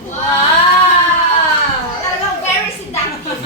Wow! Talagang very seductive.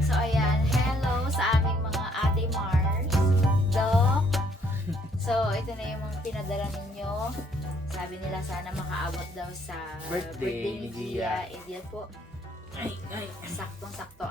So, ayan. Hello sa aming mga Ate Mars. Doc. So, ito na yung mga pinadala ninyo. Sabi nila sana makaabot daw sa Birthday ni ni Gia. Gia. Yan po. Ay. Saktong-sakto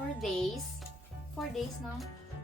4 days. 4 days, no?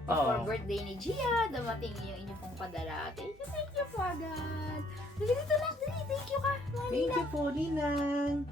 Oo. Before birthday ni Gia, dumating yung inyong pong padala. Thank you po agad. Dali dito lang, dali. Thank you ka. Thank you po, Ninang.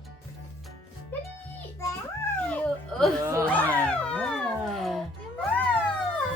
Thank you. Wow.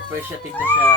Appreciative na siya.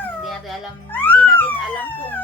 Hindi natin alam kung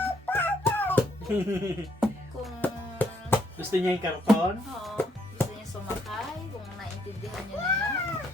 Gusto niya yung karton? oo, gusto niya sumakay, kung naintindihan niyo na yan.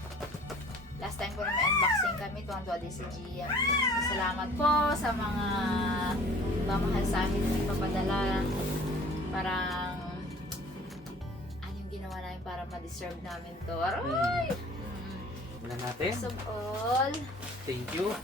Last time po na may unboxing kami, tuwan-tuwa din si Gia. Salamat po sa mga mamahal sa amin na ipapadala. Parang ano yung ginawa namin para ma-deserve namin to. Aray! Wala natin. First of all, Thank you.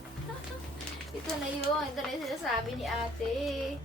ito na yun. Ito na yung sinasabi ni ate.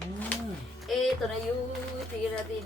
Mm. Ito na yun. Tingnan natin.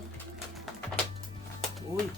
Uy.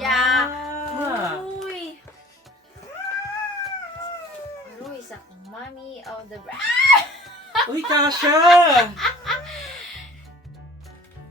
Yeah. Ah. Uy. Aroy, sa mommy of the Uy, Kasha!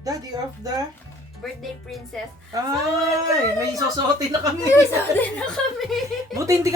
Daddy of the... birthday princess. Ay, may susuotin na kami. Sabi na kami. Buti hindi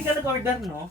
ka nag-order, no?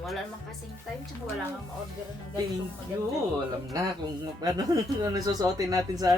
Wala naman kasing time, tsaka wala nga ma-order ng Thank ganitong you. maganda. Alam na kung ano susuotin natin sa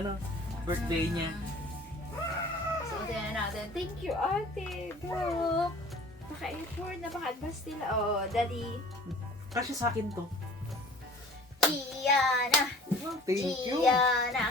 birthday niya. So, tingnan natin. Thank you, ate. Bro. Napaka-effort, napaka-advance nila. Oh, daddy. Kasi sa akin to. Gianna. Thank you. Gianna.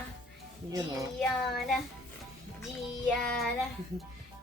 Yan o. Gianna. Gianna.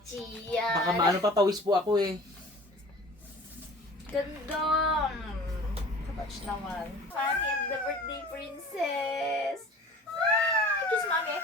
Gianna. Baka maano pa, pawis po ako eh. Ganda! Kapatch naman. Mommy and the birthday princess! Ah! Kiss mommy!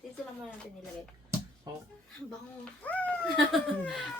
Dito lang muna natin nilagay. Oh. Ang bango.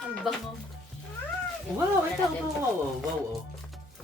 Ang bango. Wow, ito. Wow, oh.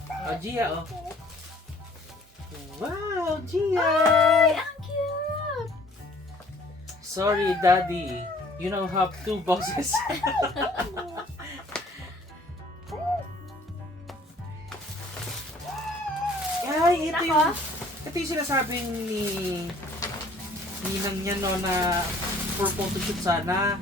Oh, Gia, oh. Wow, Gia! Ay, ang cute! Sorry, Daddy. You now have 2 bosses. Ay, ito yung sinasabi ni Ninang niya no na for photoshoot sana.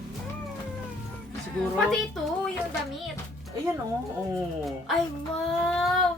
Siguro. Pati ito, yung damit. Ayan oh. Ay, wow!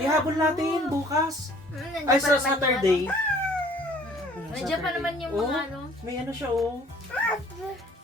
Ihabol natin bukas. Nandiyan Ay, pa sa naman Saturday. yung nandiyan pa naman yung mga May ano siya oh.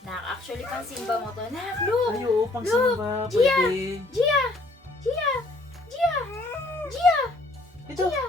Actually, pang simba mo to. Look! Ay, oo, pang simba. Gia! Pwede. Gia! Gia! Gia! Gia! Ito. Gia!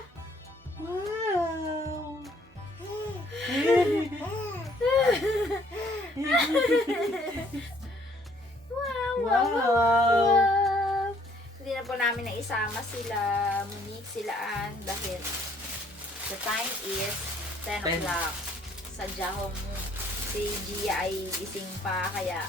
Wow! Wow! Wow! Wow! Wow! Hindi na po namin naisama sila Monique, sila Ann, dahil the time is 10 10. o'clock. Sadya kong si Gia ay ising pa, kaya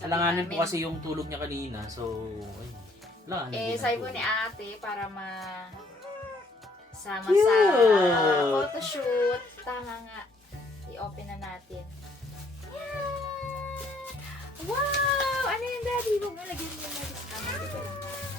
Alanganin po kasi yung tulog niya kanina. So, ay, alanganin din sabi ang po ni tulog. ate para sama Cute! sa photoshoot. Tama nga. I-open na natin. Yan! Wow! Ano yung daddy? Huwag mo lagyan mo na sa camera. Dito lang. Yan.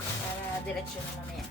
Para direksyon na mamaya.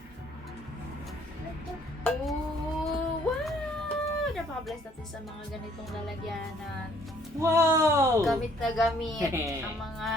Oh! Wow! Napaka-bless natin sa mga ganitong lalagyanan. Wow! Gamit na gamit ang mga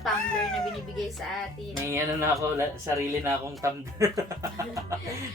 tumbler na binibigay sa atin. May ano na ako, sarili na akong tumbler.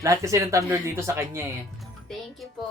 Lahat kasi ng tumbler dito sa kanya eh. Thank you po.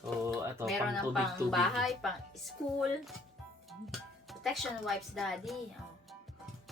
So, ito, Meron ng pang pang tubig-tubig. bahay, pang school. Protection wipes, daddy.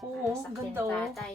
Oo, Sa ang akin ganda oh. tatay.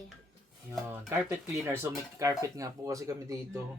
Yun, carpet cleaner. So, may carpet nga po kasi kami dito.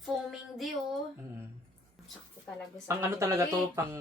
Foaming di oh. Mm. Sakto talaga sa Pang ano akin. talaga to, pang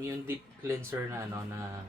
yung deep cleanser na ano na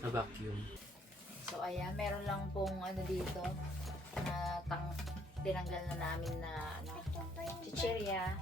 vacuum. So ayan, meron lang pong ano dito na tinanggal na namin na chichirya.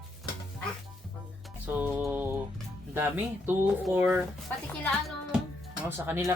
Ay, wag na. So, ang dami. 2, 4, Pati kila ano, sa kanila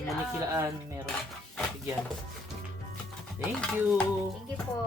Monikilaan, meron. Bigyan. Thank you. Thank you po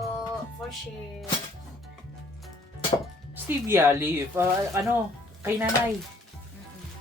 for share. Stevia leaf. Kay nanay.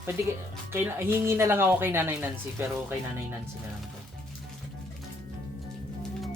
Pwede hingi na lang ako kay Nanay Nancy, pero kay Nanay Nancy na lang to.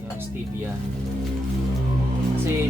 Yung stevia. Kasi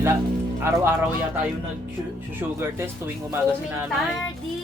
araw-araw yata yung nag-sugar test tuwing umaga si nanay. Tardy.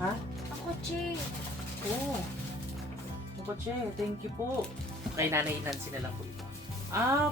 Ha? Ako, che. Oo. Che, thank you po. Kay Nanay Nancy na lang po ito.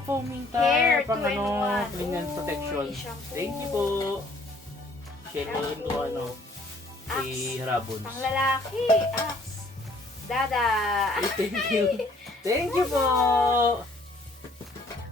Foaming Hair, pang 2-in-1. clean and Uy, protection. shampoo. Thank you po. Share ko rin to si Rabons. Pang lalaki. Axe. Dada. Thank you. Thank you po.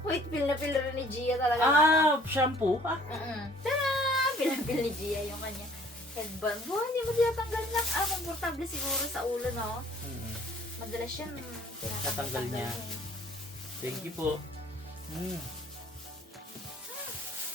Wait, feel na feel rin ni Gia talaga. Shampoo? Tada! Feel na feel ni Gia yung kanya headband. Hindi mo tinatanggal na. Komportable siguro sa ulo, no? Madalas yan. Natanggal niya. Thank you po.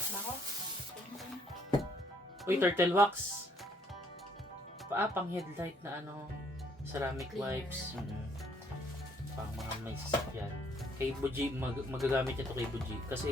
Bako. Uy, turtle wax. Pang headlight na ceramic Cleaner. wipes. Pang mga may sasakyan. Kay Buji, magagamit niya to kay Buji. Kasi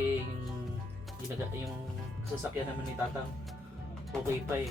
yung sasakyan naman ni Tatang, okay pa eh.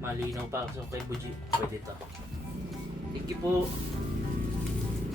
Malinaw pa. So kay Buji, pwede to. Thank you po.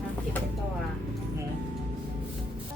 Ang cute ito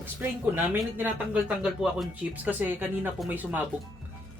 Explain ko na, may tinatanggal-tanggal po akong chips kasi kanina po may sumabog.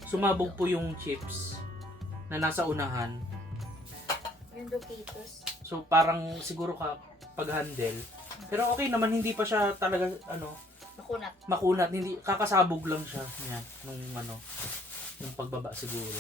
Sumabog po yung chips na nasa unahan. Yung Doritos. So parang siguro pag-handle. Pero okay naman, hindi pa siya talaga Makunat. makunat, hindi kakasabog lang siya yan nung pagbaba siguro.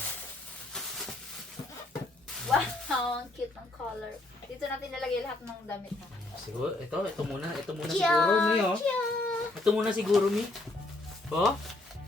Wow, ang cute ng color. Dito natin nalagay lahat ng damit ha. Siguro ito muna Chia! siguro Mi. Chia! Ito muna siguro Mi.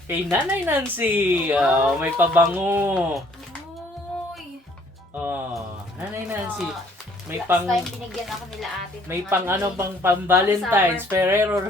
Kay Nanay Nancy. May pabango. Uy! Nanay Nancy. May Last pang time binigyan ako nila ate. ng may pang eh. pang Valentine's Ferrero.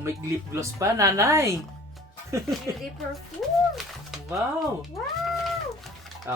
May lip gloss pa, nanay. Beauty perfume. Wow. Wow!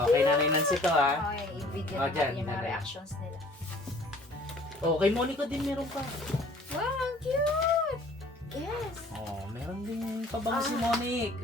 Kay Nanay Nancy to ha. Okay, i-video Oh, natin dyan, yung mga nanay. reactions nila. Kay Monica din meron pa. Wow, ang cute! Yes! Meron din pabango si Monique.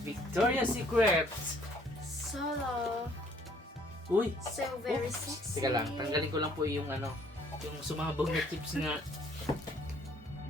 Victoria's Secret. Solo. Uy, So very sexy. teka lang, tanggalin ko lang po yung yung sumabog na chips nga.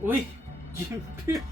Uy, Jimmy.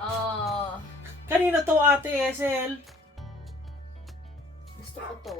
Oh, Kanina to ate SL. gusto ko to.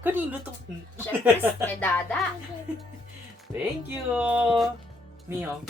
Kanino to? Siyempre, kay Dada. Thank you. Mio.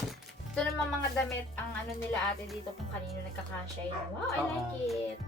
Ito naman mga damit, ang nila ate dito kung kanino nagkakasya yun. Wow, I like it.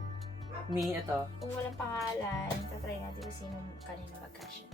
Mi, ito. Kung walang pangalan, tatry natin kung sino kanino magkasya.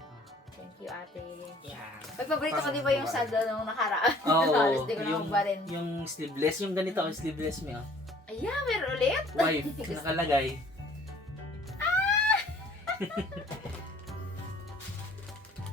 Thank you, ate. Yan. Pagpaborito ko di ba yung saldo nung nakaraan? Oo, Halos di ko na mabarin. yung sleeveless, yung ganito, sleeveless Mio. Ayan, meron ulit. Wife, nakalagay.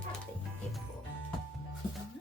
Thank you po.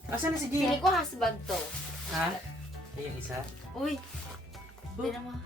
Asan na si Pili Gia? ko husband to. Ha? Ay, yung isa? Uy! Hindi naman.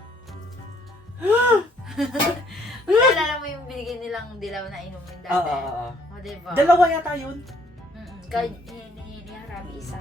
Uy, naalala mo yung binigyan nilang dilaw na inumin dati? Oo. O, diba? Dalawa yata yun. Kahit ni Harami isa.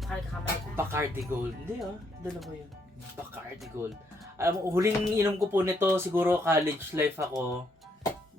Bakal kakamali ka. Bacardi Gold. Hindi dalawa yun. Bacardi Gold. Alam mo, huling inom ko po nito, siguro college life ako.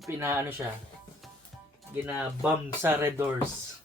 Siya. Ginabam sa Red Doors.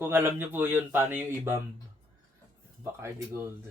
Kung alam niyo po yun, paano yung ibam. Bacardi Gold.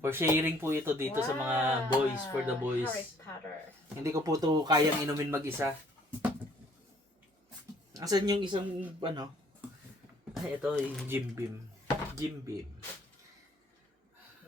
For sharing po ito dito sa mga boys, for the boys. Harry Potter. Hindi ko po ito kayang inumin mag-isa. Asan yung isang, Ay, ito yung Jim Beam. Jim Beam.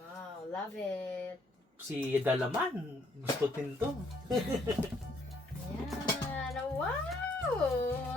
Wow, love it. Si Dalaman, gusto din to. Ayan, wow!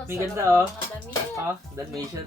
May Sarap ganda, ng mga damit. Dalmatian,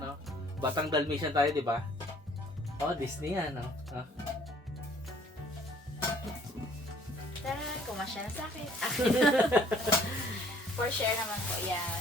Batang Dalmatian tayo, di ba? Disney yan, Tara, kumasya na sa akin. For share naman po, yan.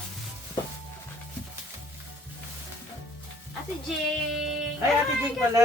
Ate Jing! Ay, Ate Jing pala.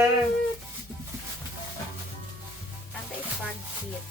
Ate, pag kit.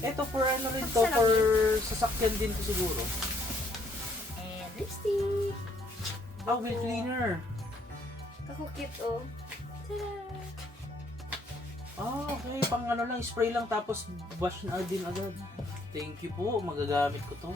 Ito for ano rin to, Ang sarap for sasakyan din to siguro. And lipstick. Ah, wheel cleaner. Kakukit, oh. Tada! Ah, okay. Pang ano lang, spray lang tapos wash na din agad. Thank you po. Magagamit ko to.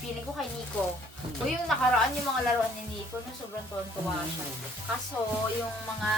Feeling ko kay Nico. O yung nakaraan yung mga laruan ni Nico, no, sobrang tuwan-tuwa siya. Kaso, yung mga,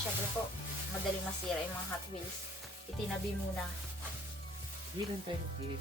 syempre po, madaling masira yung mga Hot Wheels. Itinabi muna. Ilan tayo nagpili?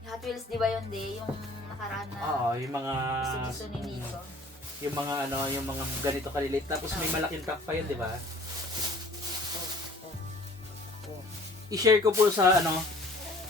Yung Hot Wheels, di ba yun, di? Yung nakaraan na Oo, yung mga... gusto ni Nico. Yung mga ano, yung mga ganito kalilit. Tapos may malaking truck pa yun, di ba? I-share ko po sa ano,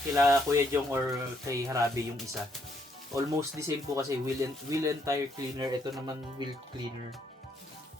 kila Kuya Jong or kay Harabi yung isa. Almost the same po kasi wheel and tire cleaner. Ito naman wheel cleaner.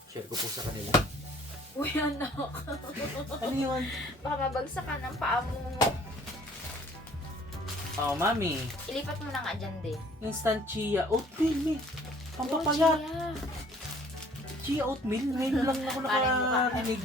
Share ko po sa kanila. Uy, anak. Ano yun? Baka mabagsak ka ng paa mo. Oh, mami. Ilipat mo na nga dyan, di. Instant chia. Oatmeal, me. Pampapayat. Oh, Chia oatmeal. Ngayon lang ako nakarinig.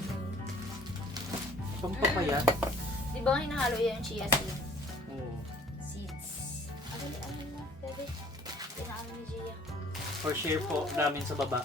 Pampapayat. Di ba hinahalo yan yung chia seeds? Oo. Seeds. Ano na, bebe? Pinaano ni Gia. For share po namin sa baba.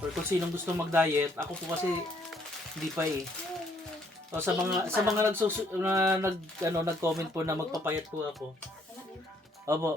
Or kung sinong gusto mag-diet. Ako po kasi hindi pa eh. O sa mga nag-comment po na magpapayat po ako. Opo.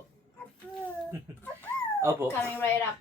Opo. Coming right up.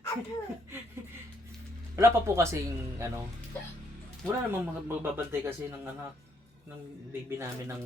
Wala pa po kasing ano. Wala namang magbabantay kasi ng anak ng baby namin ng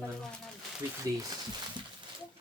weekdays.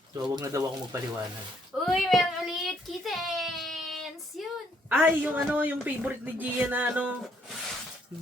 So wag na daw ako magpaliwanag. Uy, meron ulit kittens! Yun! Ay, yung ano, yung favorite ni Gia na ano,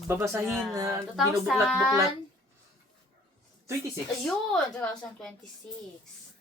babasahin na 2000. binubuklat-buklat. 26. Ayun! 2026.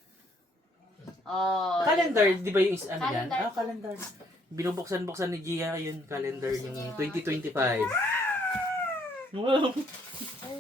Oh, Calendar, di ba yung ano yan? Calendar. Ah, calendar. Binubuksan-buksan ni Gia yun, calendar Gusto yung niya. 2025. Wow!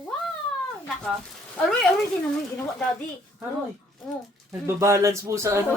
wow! Naka. Aroy, din naman yung ginawa, daddy. Aroy. Oh. Nagbabalance po sa ano.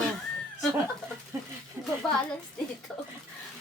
Babalance dito.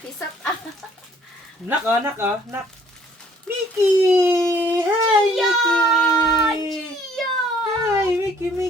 Pisat Nak. Mickey! Hi, Mickey! Gia! Hi, Mickey!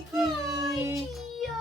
Gia!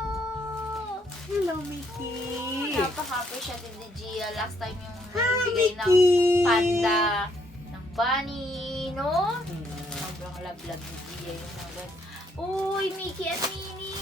Hello, Mickey! Napaka-happy siya din ni Gia. Last time yung Hi, nagbigay ng Mickey! panda, ng bunny, no? Hmm. Sobrang love ni Gia yung mga ganun. Uy, Mickey at Minnie!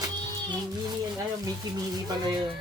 Minnie, Mickey, Minnie pala yun.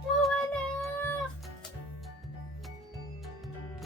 Wow, anak!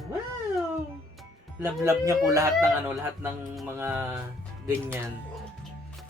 Wow! Love niya po lahat ng ano, lahat ng mga ganyan.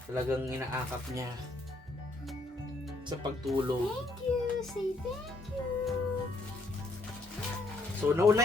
Talagang inaakap niya sa pagtulog. Thank you! Say thank you! So nauna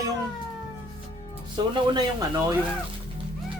yung ano, yung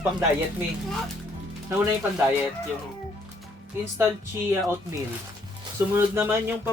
pang diet me. Nauna yung pang diet, yung instant chia oatmeal. Sumunod naman yung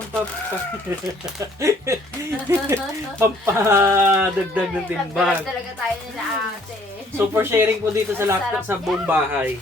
pampadagdag ng timbang. Talaga tayo nila ate. So for sharing po dito sa Ang lahat sarap sa buong bahay.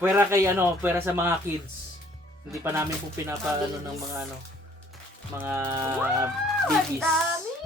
Pwera sa mga kids. Hindi pa namin po pinapa Mga ano ng babies. mga ano mga Ang babies. dami!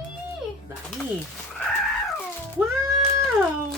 Dami. Wow!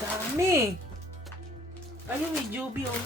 Dami. Ayun, may Joby oh.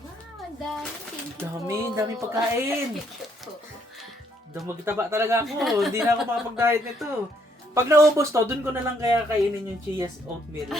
Wow, ang dami. Thank you Dami po. pagkain. Thank you po. Magtaba talaga ako. Hindi na ako makapag-diet nito. Pag naubos to, dun ko na lang kaya kainin yung chia oatmeal.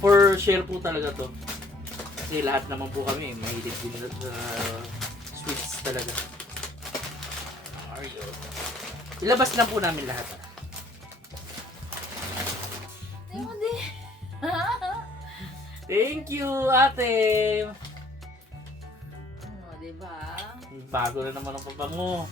For share po talaga to. Kasi lahat naman po kami, mahilig din sa sweets talaga. Mario. Ilabas lang po namin lahat. Tingnan mo din. Thank you, ate! Ano, diba? Bago na naman ang pabango.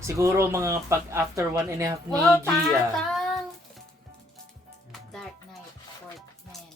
Siguro mga pag after 1.5 ni Wow, Gia. tatang! Dark Knight, Fourth Man.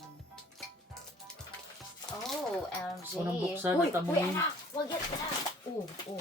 Oh, MJ. Unang buksan Uy, at amoy. anak! Wag yan, anak! Oh.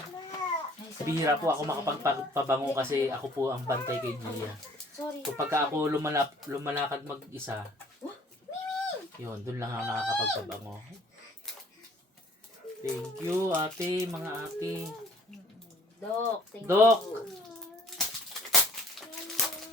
Nice. Bihira po ako makapagpabango kasi ako po ang bantay kay Gia. Sorry. Kapag ako lumalakad mag-isa, yun, dun lang ako nakakapagpabango. Thank you, ate, mga ate. Dok, thank Dok. you.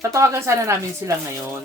Tatawagan sana namin sila ngayon.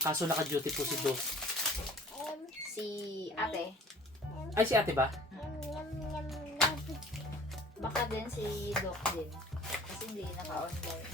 Kaso naka-duty po si Doc. Si ate. Ay, si ate ba? Baka din si Doc din. Kasi hindi naka-online.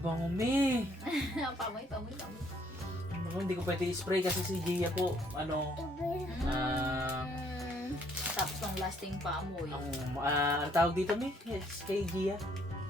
Bango, me. Pamoy. Bango, hindi ko pwede i-spray kasi si Gia po, ano, Tapos ng lasting pa amoy. ang tawag dito, me? Yes, kay Gia.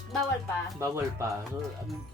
Bawal pa. Bawal pa. So,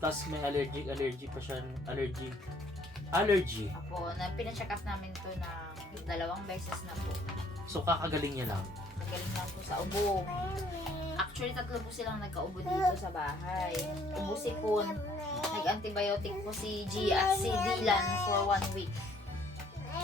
tas may allergy pa siya. Allergy. Ako, pina-check up namin to ng 2 beses na po. So, kakagaling niya lang. Magaling lang po sa ubo. Actually, 3 po silang nagka-ubo dito sa bahay. Ubo sipon. Nag-antibiotic po si G at si Dylan for 1 week.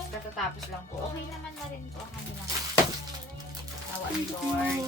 Katatapos lang po. Okay naman na rin po ang kanilang awa ni Lord.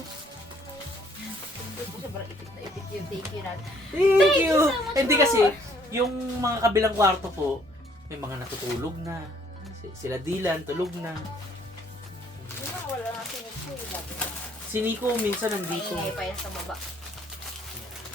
Hindi po sobrang ipit na ipit yung thank you natin. Thank you! so much, Hindi Lord. kasi, yung mga kabilang kwarto po, may mga natutulog na. Sila Dylan, tulog na. Di ba wala na sinipsyo? Si Nico minsan nandito. Maingay pa yan sa baba.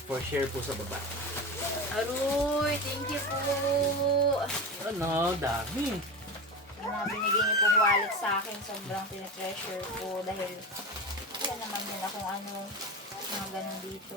For share po sa baba. Aroy, thank you po. Ano, dami. Yung mga binigay niyo pong wallet sa akin, sobrang tinatreasure ko dahil wala naman nila kung ano, mga ganun dito.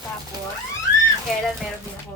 Tapos, kailan meron din ako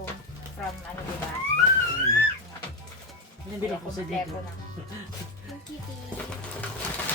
from ano diba? Yan din ako sa dito. Kompleto na. Yung kitty.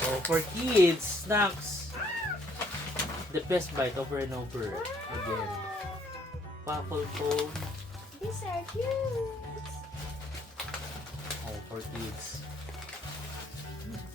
Oh, for kids, snacks. The best bite over and over again. Waffle foam. These are cute. Oh, for kids.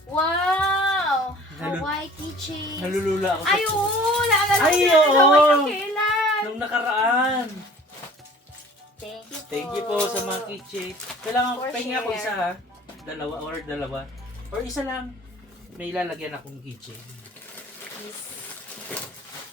Wow! Hawaii keychains. Nalulula ako sa Ay, oo! Naalala ko Ay, sila ng oo. Hawaii ng kailan. nung nakaraan. Thank you po. Thank you po sa mga keychains. Kailangan For pahinga ko share. isa ha. Dalawa. Or isa lang. May lalagyan akong keychain. Yes.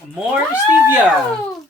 More stevia. Oh,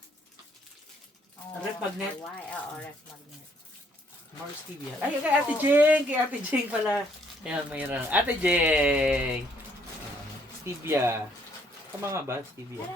Ref magnet. Hawaii. Oo, ref magnet. More stevia. Ay, kay Ate Jeng. Kay Ate Jeng pala. Ayan, mayroon. Ate Jeng. Stevia. Tama nga ba, stevia?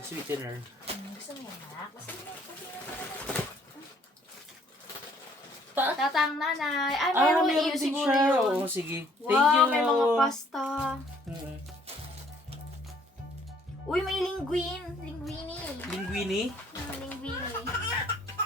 Sweetener. Gusto mo yan, ha? Gusto mo yan? Tatang nanay. Ay, meron iyo din siguro siya. yun. Oo, sige. Wow, Thank you. may mga pasta. Mm. Uy, may linguine. Linguini. Linguini? Linguini.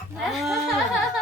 Ah.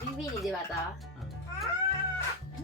Linguini, di ba ito?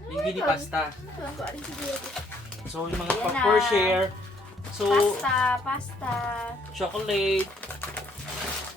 Linguini pasta. Ano ko? Aling siguro. So, yung mga Yan na. for share. So, Pasta. chocolate.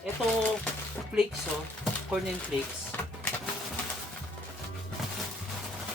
Ito, flakes, oh. Corn and flakes.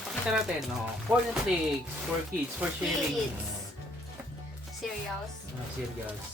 Pakita natin, no? Corn and flakes for kids, for sharing. Kids. Cereals. Mga cereals.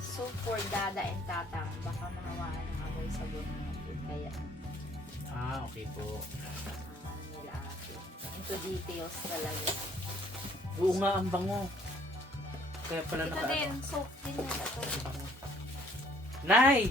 So, for Dada and Tatang, baka mahawaan ng amoy sabon ng food. Kaya, Okay po. nila ate. Into details talaga. Oo nga, ang bango. Kaya pala Ito din, soap din yun. Ito. Nay!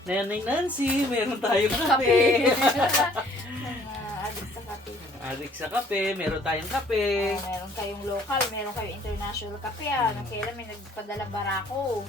Nanay Nancy, meron tayong kape. Mga adik sa kape. Adik sa kape, meron tayong kape. Meron kayong local, meron kayong international kape. Nung kailan may nagpadala barako.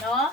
No?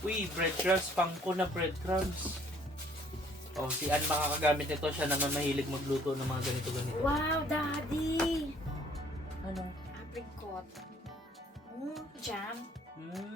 Uy, breadcrumbs, pangko na breadcrumbs. Oh, si Ann makakagamit nito. Siya naman mahilig magluto ng mga ganito-ganito. Wow, Daddy! Ano? Apricot. Jam.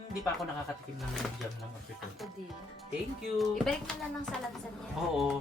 Hindi pa ako nakakatikim ng jam ng apricot. Ako din. Thank you. Ibalik mo na ng salansan niya. Oo.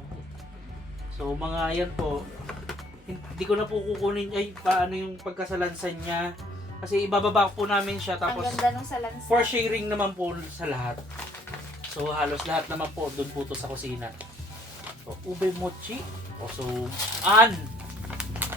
So, mga yan po. Hindi ko na po kukunin ay paano yung pagkasalansan niya. Kasi ibababa po namin siya. Ang Tapos, ganda ng salansan. for sharing naman po sa lahat. So, halos lahat naman po doon po to sa kusina. So, ube mochi. O, so, Ann!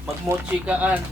Mag-mochi ka, Ann.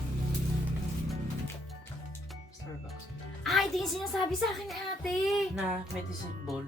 Starbucks. Ay, ito yung sinasabi sa akin ni ate. Na medicine ball.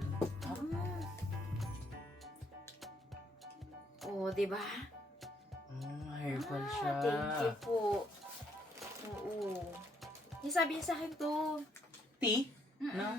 Oo, diba? Herbal siya. Thank you po. Oo. Yung sabi niya sa akin to. Tea? Mm-mm. No?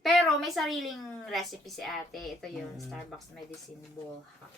Pero may sariling recipe si ate. Ito yung Starbucks medicine ball hack.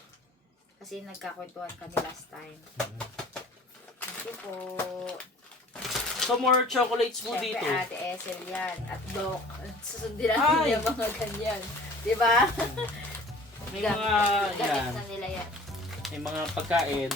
Kasi nagkakwentuhan kami last time. you po. So more chocolates po Siyempre, dito. Ate Esel yan. At Doc. Susundin natin yung mga ganyan. Diba? May mga, Gamit yan, na nila yan. may mga pagkain,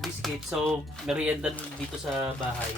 biscuit. So, merienda dito sa bahay.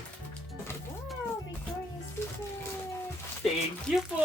Wow, Victoria's Secret. Thank you po!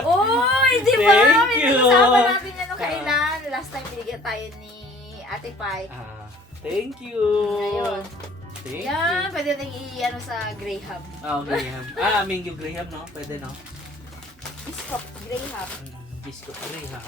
Oy, di ba? Thank May you. kasama natin ano kailan. Last time binigyan tayo ni Ate Pai. Thank you! Ngayon. Thank Yan, you! pwede natin i-ano sa Graham. Graham. Mango Graham, no? Pwede, no? Biscuit Graham. Biscuit Graham.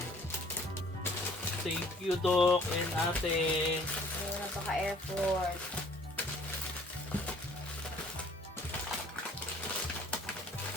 Thank you, Doc and Ate. So, napaka-effort.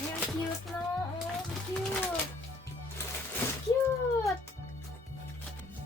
Ang cute, no? Oh, cute. Cute.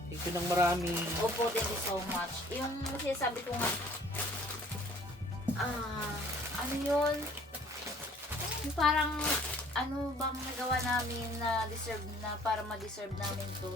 Thank you ng marami. Opo, thank you so much. Yung sinasabi ko nga, ano yun? Yung parang, ano bang nagawa namin na deserve na, para ma-deserve namin to?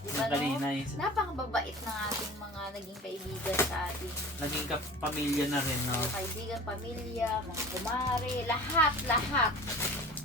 Di ba, no? Kanina yung Napakababait ng ating mga naging kaibigan sa ating naging pamilya na rin, no? mga kaibigan, pamilya, mga kumare, lahat.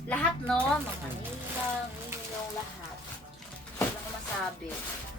Lahat, no? Mga nilang, lahat. Wala ko masabi.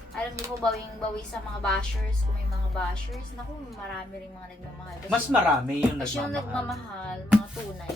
Alam niyo po, bawing-bawi sa mga bashers, kung may mga bashers, naku, marami rin mga nagmamahal. Kasi Mas marami yung kasi yung nagmamahal. nagmamahal, mga tunay.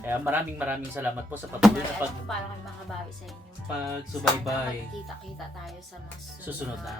Kaya maraming salamat po sa patuloy na Alam ko, para kami makabawi sa inyo. pagsubaybay. Sana magkita-kita tayo sa mas Susunod na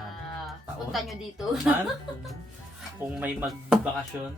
taon. punta nyo dito. Man, kung may magbakasyon.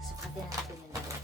Sukatin natin yung dalawa.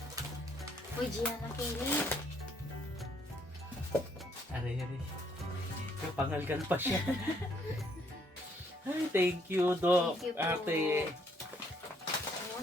Uy, Gianna, Kaylee. Aray. Kapangalkan pa siya. Ay, thank you, Doc. Thank you po. Ate.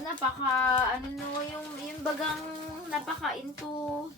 Oo, yung bagang napaka into.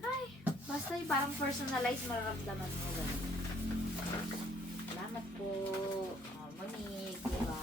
Ay, basta yung parang personalized mararamdaman mo. Ganun. Salamat po, Monique, diba?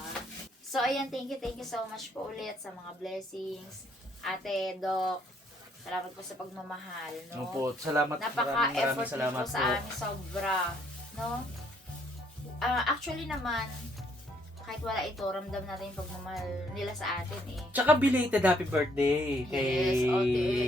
So, ayan, thank you so much po ulit sa mga blessings. Ate, Doc, salamat po sa pagmamahal, no? No po, salamat. Napaka-effort salamat po sa amin, sobra, no? Actually naman, kahit wala ito, ramdam natin yung pagmamahal nila sa atin eh. Tsaka belated happy birthday kay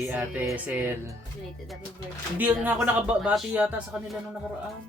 Yes, Ate Sel. Belated happy birthday. Hindi nga ako nakabati yata sa kanila nung nakaraan.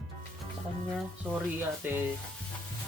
Sa kanya. Sorry, Ate.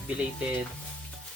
Belated.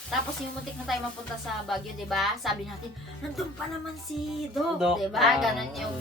Tapos yung muntik na tayo mapunta sa Baguio, di ba? Sabi natin, nandun pa naman si Doc, Doc, di ba? Ganon yung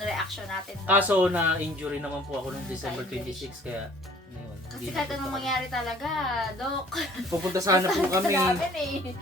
reaction natin. Kaso na-injury naman po ako noong December Na-injury 26 kaya ngayon. Kasi kahit anong mangyari talaga, Doc. Pupunta sana po kami. namin eh.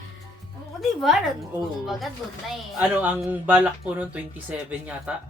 Oo, di ba? Oo. Kumbaga doon na eh. Ano, ang balak po noong 27 yata.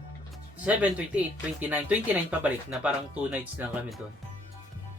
7, 28, 29. 29 pabalik na parang 2 nights lang kami doon.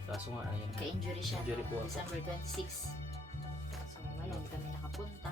Kaso nga, ayun. Ka-injury siya Injury no? po. December 26. So, ngayon kami nakapunta.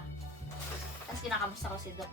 Tapos kinakamusta ko si Doc.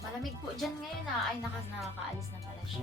Malamig po dyan ngayon Ay, nakakaalis na pala siya.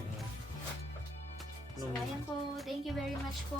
So, ayan po. Thank you very much po.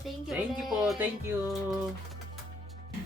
Thank you Thank you ulit. po, thank you.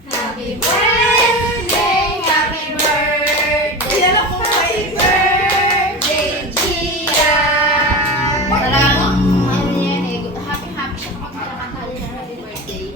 Happy birthday! Happy birthday! Happy birthday, Gia! Talagang, ano yan eh, happy siya kapag kinakantali ng happy birthday.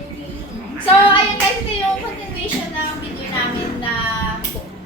So, ayun guys, ito yung continuation ng video namin na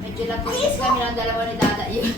medyo lang kami ng dalawa ni Dada yun.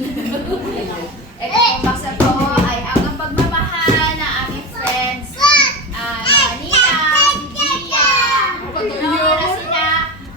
Ito yung box na to ay ang pagmamahal ng aming friends. Mga Nina, si Gia, pagtulungan na sila,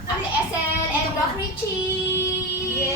Ate Esel, and Doc Richie!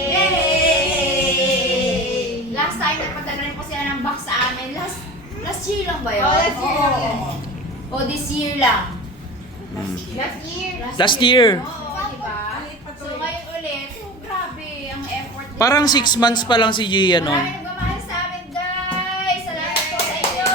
Yay! Last time, nagpagdala po sila ng box sa amin. Last year lang ba yun? Last year lang yan. O this year lang? Last year. Oo, diba? So ngayon ulit, so grabe ang effort. Parang 6 months pa lang si Gia nun. Maraming nagmamahal sa amin, guys! Salamat po sa inyo!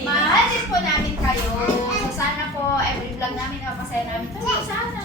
Mahal din po namin kayo. So sana po, every vlog namin, napasaya namin. Pero sana,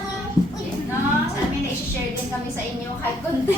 no? Sa amin, na-share din kami sa inyo kahit konti.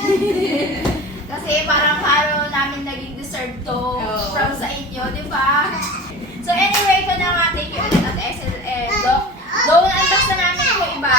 Kasi parang paano namin naging deserve to from sa inyo, di ba? So anyway, ito na nga, thank you ulit at SLM, Doc. Though na-unbox na namin yung iba,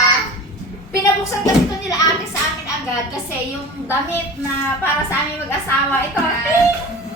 pinabuksan kasi ito nila ate sa amin agad kasi yung damit na para sa aming mag-asawa, ito,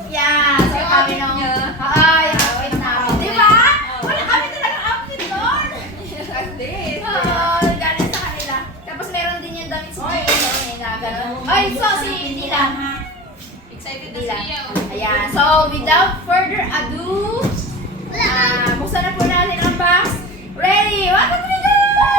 yan! So kami nung, yung outfit namin, di ba? Wala kami talagang outfit doon! Ay, so si Dilan. Excited na Dilan. siya. Ayan. So, without further ado, buksan na po natin ang box. Ready? 1, 2, 3, go!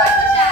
Basta siya.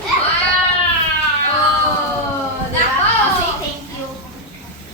Wow! Oh, diba? Nako! Say thank you.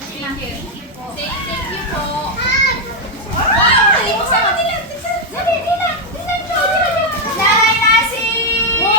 Thank you. Thank you po. Say thank you po. Wow! Dali mo sa Dilan. Dali, Dilan. Dilan ko. Nanay Nasi! Wow!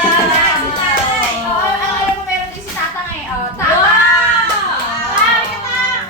Nanay Si Nanay. Oh, alam mo, meron din si Tatang eh. Oh, Tatang! Wow! Ay, Tatang!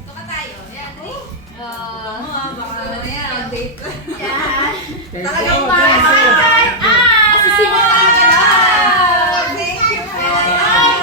Ito ka tayo. Yan. Baka na yan. Date ko. Yan. Talagang Oh parang my God! Masisimulan talaga na. Thank you po. Ay!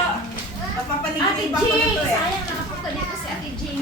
Ate Napapanigin pa ko Jing! nito eh. Sayang, nakapunta dito si Ate Jing.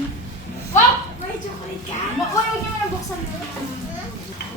Wow! May chocolate ka? Huwag niyo mo nang buksan mo.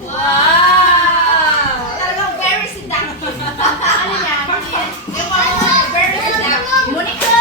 Wow! Talagang very seductive. Ano yan? Ano yan? Yung mga very seductive. Monica!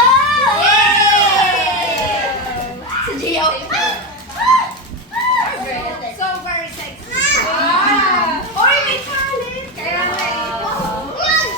Yay! Si Gio. So very sexy. Wow! Oy, may talent! Kaya nga eh.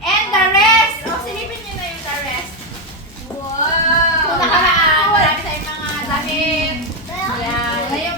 And the rest! O, silipin nyo na yung the rest. Wow! Kung nakaraan, marami tayong mga damit. Ayan. Ngayon,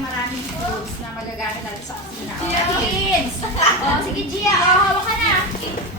maraming foods na magagamit natin sa kusina. Oh, kids! Oh, sige, Gia. Oh, hawak ka na.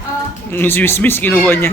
Oh, Yung si Miss kinuha niya.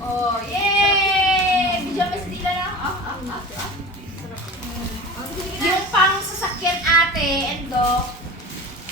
oh, yay! Bigyan mo si Dila na. Yung pang sasakyan ate and dog.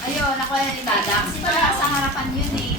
Ayun, ako yan ni Dadang. Kasi wala sa harapan yun eh.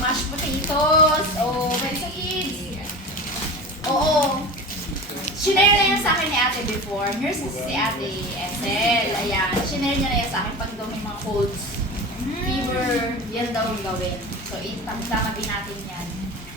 Mashed potatoes. Oh, well, sa kids. Oo. Shinare na yan sa akin ni ate before. Nurse kasi si ate Esel. Ayan. Shinare niya na yan sa akin pag daw may mga colds. Fever. Yan daw ang gawin. So, itatabi natin yan.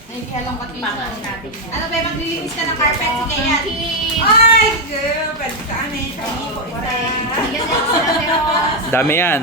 Ay, kaya lang pati Pangalan natin yan. Ano ba, maglilinis ka ng carpet? Sige yan. Kids. Ay, girl. Pwede ka amin. Kami po isa. Bigyan natin sila pero Dami yan.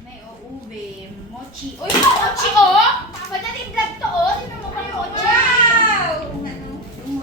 may ube, mochi. Uy, may mochi oh! Madaling vlog to oh. Tingnan mo kayo, mochi. Wow!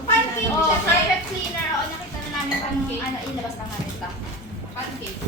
Pancake siya. Carpet cleaner. Oo, nakita na namin pancake. Ano, ilabas lang namin ito. Pancake.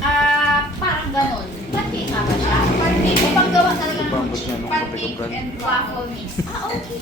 Parang ganon. Pancake nga ba siya? Pancake. O panggawa talaga ng mochi. Pancake and Waffle mix. Okay.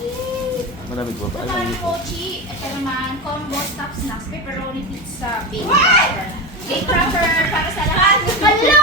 Malamig ba? Ito naman mochi. Ito naman, combo stuffed snacks, pepperoni pizza, bake wrapper. Bake wrapper para sa lahat. Hala!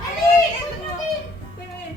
Alin! Ito natin.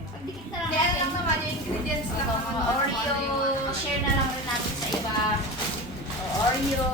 Pagdikit na lang Kaya natin. lang naman yung ingredients lang. Ito, mga Oreo. Share na lang rin natin sa iba. Oreo.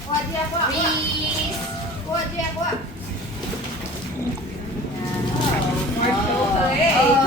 Kuha di ako. Reese. Kuha di ako. Oh. eh. Oh.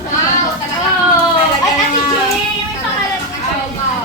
Wow, talagang Oh. talagang Ay, Ate Jing! May talagang pangalan mo siya. wow.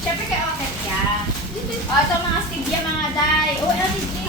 Siyempre kay Otet yan. O, ito mga stevia, mga day. Oh, Ate Jing!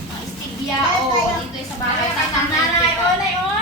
Mga stevia, oh, dito yung sa bahay. Tatang nanay, oh, nay, oh.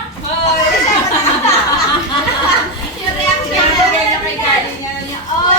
Yung reaction niya na kay Carly niya. Oh,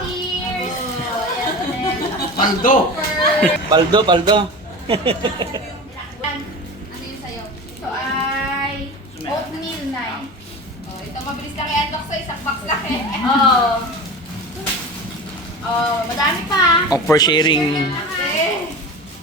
tears. Oh, yan, yan. Paldo! Paldo. Yan. Ano yung sayo? Ito ay oatmeal na Oh, ito mabilis lang i-unlock sa isang box lang eh. Oh. Oh, madami pa. For sharing.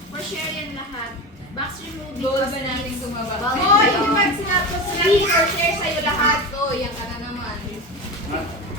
For share yan lahat. Box removing. Goal ba natin tumaba? Well, Oh, ito. yung pag sinabi for share sa'yo lahat. Oh, yan ka na naman.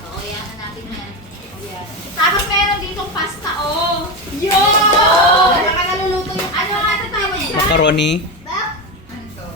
Oo, yan na natin yan. Yan. Tapos meron ditong pasta, oh. Yo! Oh, baka naluluto yung ano nga ito tawag siya? Macaroni. Ano to?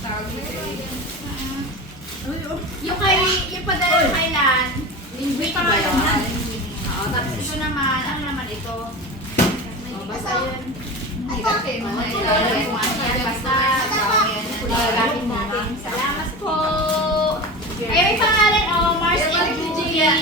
Tawag dito eh. Yung kay, yung padala ng kailan. Linguine ba yun? Oo, tapos ito naman, ano naman ito? Oh, basta yun. Ay, kape mo na. Basta, gagamit natin. Salamat po. Ay, may pangalan, oh, Mars and Julia.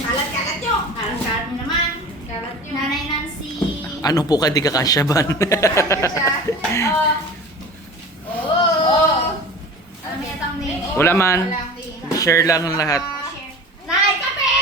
Kalat-kalat nyo. Karat mo naman. Kalat nyo. Nanay Nancy. Ano po ka di kakasyaban? Oh. Ano may atang name? Wala man. Walang name. Share lang ng lahat. Nay, kape!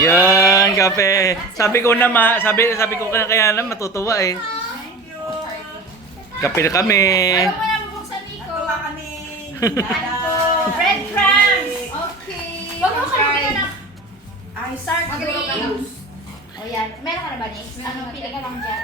Yan, kape. Sabi ko ko kaya na matutuwa eh. Thank you. Kape na kami. Ano mo na bubuksan, Nico? Tuwa kami. Ano? Breadcrumbs! Okay. Huwag mo kalugin na. Ay, Sour cream. O yan. Meron ka na ba, Nick? Ano, pili ka lang dyan.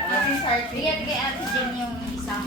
Bigyan kay Ate Jen yung isang.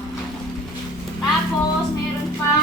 Tapos, meron pa.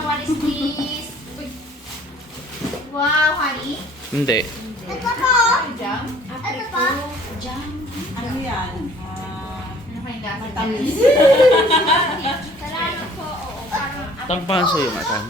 What is this? Wow, honey. Hindi. Jam? Ano pa? Jam? Ano yan? Ano pa yung lasa? Matamis. Salamat po. Oo, parang... Tangpaso yung atang.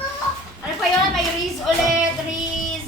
Ano pa yun? May Riz ulit. Riz.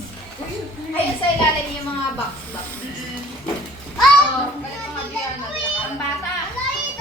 Ayun sa ilalim yung mga box. Oh, ang bata.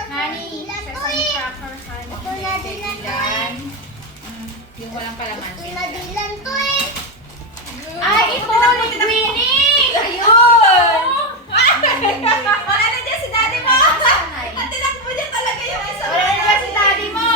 Honey, sesame crackers, honey. Yan. Yung walang kalamansi. Ay, ito! Linguini! Ayun! Wala na dyan si daddy mo. At tinakbo niya talaga yung isa. Wala na ba si daddy mo?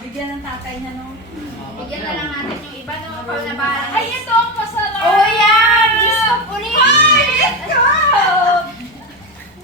Bigyan ng tatay niya, no? Bigyan na lang natin yung iba, no? Paunabaran. Ay, ito ang masarap. Oh, yan! Disco ulit! Let's go!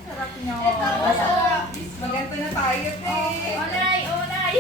Sarap nyo. Ito ang masarap. Maganda na tayo, te. Onay, onay.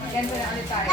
Maganda na ulit tayo.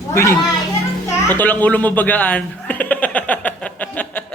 Uy, Onay, meron ka? putol ang ulo mo bagaan.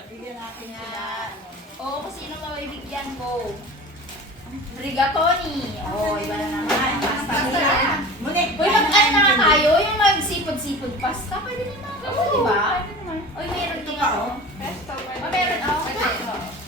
Bigyan natin Yan. Oo, kung sino mabibigyan ko. Rigatoni. Oo, iba na naman. Pasta nila. Munik. Uy, mag-ano na nga tayo? Yung mag-sipod-sipod pasta. Pwede naman ako, di ba? Uy, meron din ako. Oh, meron ako.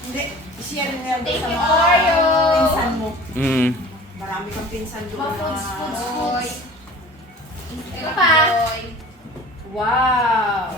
Hindi. I-share mo yan Thank sa you, mga Oreo. pinsan mo. Mm. Marami kang pinsan doon Mga na... foods. Ito pa. Wow.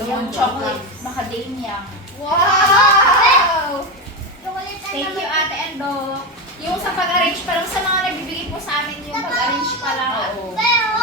Yung chocolate macadamia. Wow! Thank you, Ate Endo. Yung sa pag-arrange pa lang, sa mga nagbibigay po sa amin yung pag-arrange pa lang.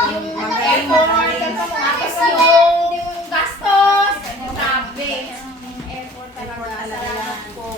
Yung Magaling, airport, magaling. tapos yung gastos. Grabe. Yung airport talaga. Airport talaga Salamat yan. po.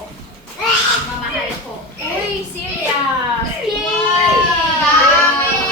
Mamahal po. Uy, serious.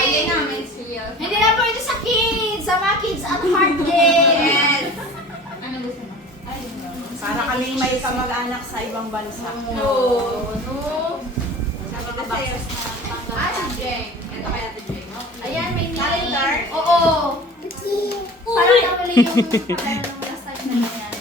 Hindi namin siya. Hindi lang po ito sa kids. Sa mga kids at heart din. Ano gusto mo? Para kaming may kamag-anak sa ibang bansa. No. Sabi ko sa'yo. Ate Jeng. Ito kay Ate Jeng. Ayan, may Calendar? Oo. Parang nawala yung last time na yan.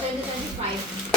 2025.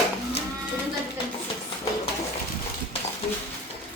2026 latest.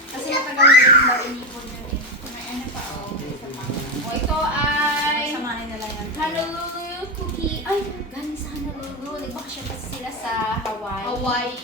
Kasi natagal na rin ba inipon yun eh. May ano pa, oh. Isa pa. Oh, ito ay Samahin na lang yan. Honolulu cookie. Ay, galing sa Honolulu. Nagbakasyon kasi sila sa Hawaii.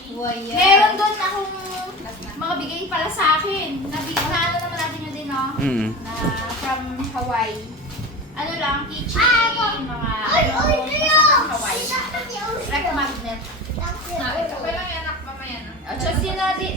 Hawaii. Meron doon akong mga bigay pala sa akin. Na ano naman natin yun din, no? Mm. Na from Hawaii. Ano lang, keychain, mga basta from Hawaii. Like magnet. Ito pa lang yan, anak. Mamaya na. At just yun na, day.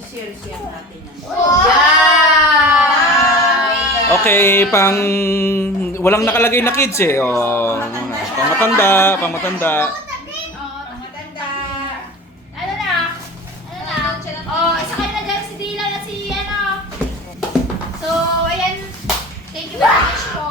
I-share natin yan. Okay, pang walang nakalagay na kids eh. Oh, pang matanda, pang matanda. Matanda. Ano na? Ano na? Oh, isa kayo na dyan si Dylan at si ano. So, ayan. Thank you very much po.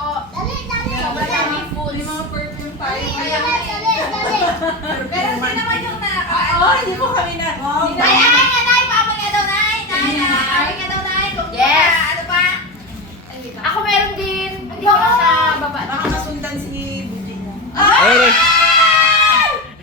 Maraming foods. May mga perfume tayo. Kaya, Pero hindi naman yung nakakaano. Oh, hindi mo kami na... Oh, Nay, nay, papa nga daw, nay. Nay, nay, nga daw, nay. Yes. Ano pa? Ako meron din. Hindi ako sa baba. Baka masundan si Buji mo. Ay!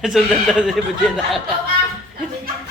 Sundan daw si Bujena.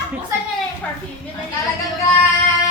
Buksan niya na yung perfume. Yun na Talagang ka.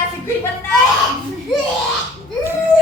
Si Queen pa rin ay.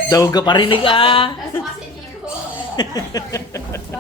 Daw ka parinig ah. Kaso kasi Nico. Sa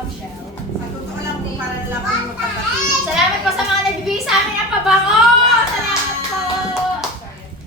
totoo lang po para lang kami magkapatid. Salamat po sa mga nagbibigay sa amin ng pabango. Salamat po.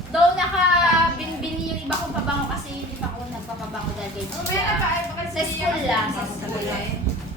Though naka-binbini yung iba kong pabango kasi hindi pa ako nagpapabango dahil kay May Gia. nagkaay pa kasi Sa school lang. Sa school lang.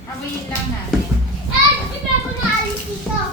Abuyin lang natin.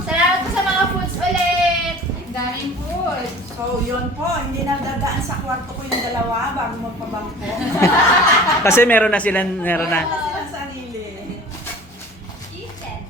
Salamat po sa mga foods ulit. Daming food. So, yun po. Hindi na dadaan sa kwarto ko yung dalawa bago magpabangko. Kasi meron na Wala silang sarili. Kitchen.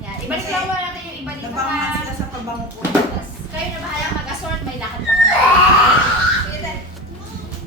Yan. Ibalik lang muna natin yung iba dito. Nabangan sila sa pabangko. Tapos kayo na bahala mag-assort. May lakad pa kami.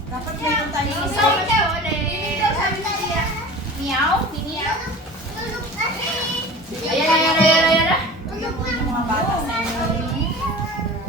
Dapat meron tayo Thank you sa so much ulit. Sabi na siya. Meow? Meow? Ayan, ayan, ayan, ayan. yung mga bata sa inyo.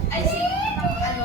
Ay, sige. Ano?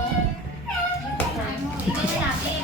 Ito natin.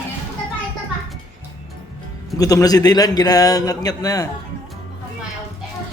Gutom na si Dylan, ginangat-ngat na. Napaka-mild and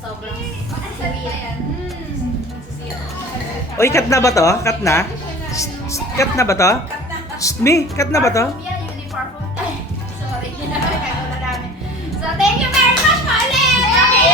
sobrang sweet. Oy, cut na ba to? Cut na? Cut na ba to? Me, cut na ba to? Parfum yan, uniform. Ay, sorry. Kagula namin. So, thank you very much po ulit! Okay,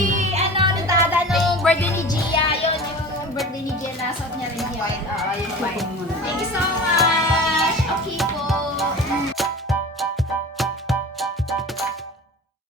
ni Tada nung birthday ni Gia. Yun, yung birthday ni Gia, nasot niya rin yun. Oo, yung white.